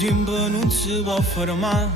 tempo non si può fermare,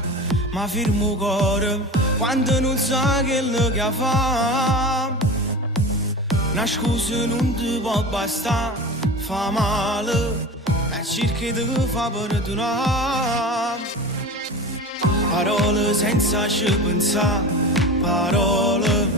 ma firmo il cuore quando non sa quello che fa. Una scusa non ti può bastare, fa male e cerchi di far perdonare. Parole senza ci pensare, parole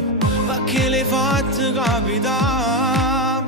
perché le fatte capitare.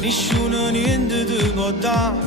Nessuno niente ti può dare,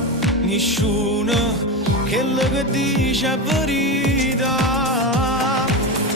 nessuno quello che dice è verità.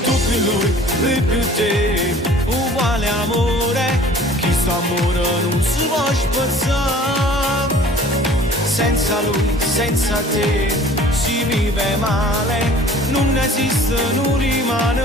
Tu più lui più te, uguale amore, questo amore non si può spezzare. Senza lui, senza te, si vive male, non esiste, non rimane,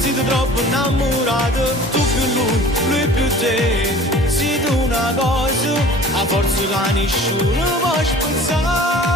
siete troppo innamorati. Tu più lui più te, siete una cosa, a forza che nessuno può spezzare.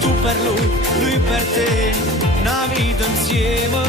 Tu per lui per te, una vita insieme,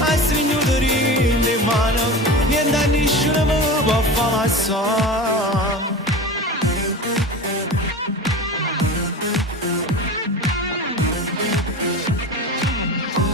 hai stringuto in mano, niente a nessuno mi può far passare.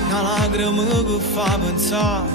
Una lacrima che fa pensare,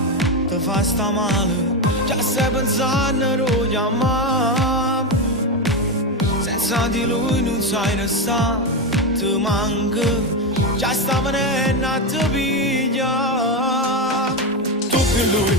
ti fa sta male, già stai pensando a chiamare. Senza di lui non sai restare, ti manca, già sta venendo a te piglia. Tu più lui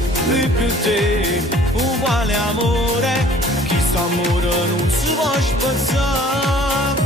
più te, uguale amore, questo amore non si può spezzare.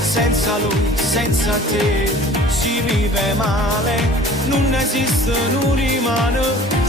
Senza lui, senza te, si vive male, non esiste, non rimane,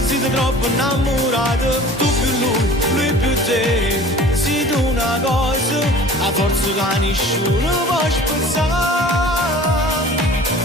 siete troppo innamorati. Tu più lui più te, siete una cosa, a forza che nessuno può spezzare.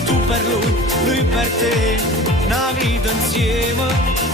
Tu per lui per te, una vita insieme,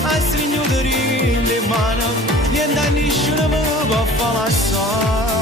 hai stringuto in mano, niente a nessuno mi può far passare.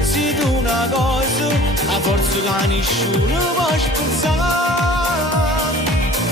Siete una cosa, a forza che nessuno può spezzare.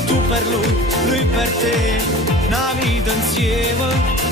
Tu per lui per te, una vita insieme,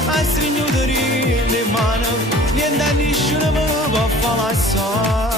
hai stringuto in mano, niente a nessuno mi può far passare.